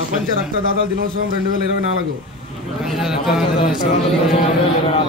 ప్రపంచ రక్తదాతల దినోత్సవం 2024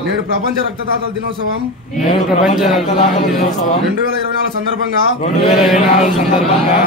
నేడు ప్రపంచ రక్తదాతల దినోత్సవం 2024 సందర్భంగా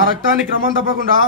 ఆ రక్తాన్ని క్రమం తప్పకుండా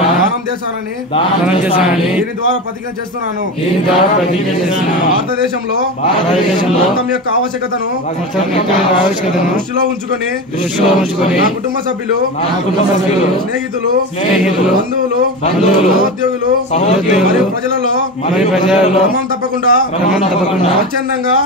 దానం చేశానని దీని ద్వారా ప్రతిజ్ఞ చేస్తున్నాను. భారతదేశంలో రక్తం యొక్క ఆవశ్యకతను దృష్టిలో ఉంచుకొని నా కుటుంబ సభ్యులు, స్నేహితులు, బంధువులు, సహోద్యోగులు మరియు ప్రజలలో క్రమం తప్పకుండా స్వచ్ఛందంగా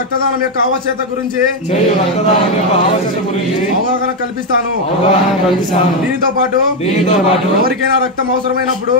రక్తదానం యొక్క ఆవశ్యకత గురించి అవగాహన కల్పిస్తాను. దీనితో పాటు ఎవరికైనా రక్తం అవసరమైనప్పుడు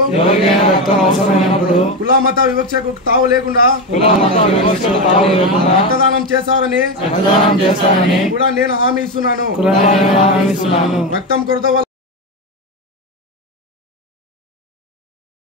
కుల మత వివక్షకు తావు లేకుండా రక్తదానం చేస్తారని కూడా నేను హామీ ఇస్తున్నాను. రక్తం కొరత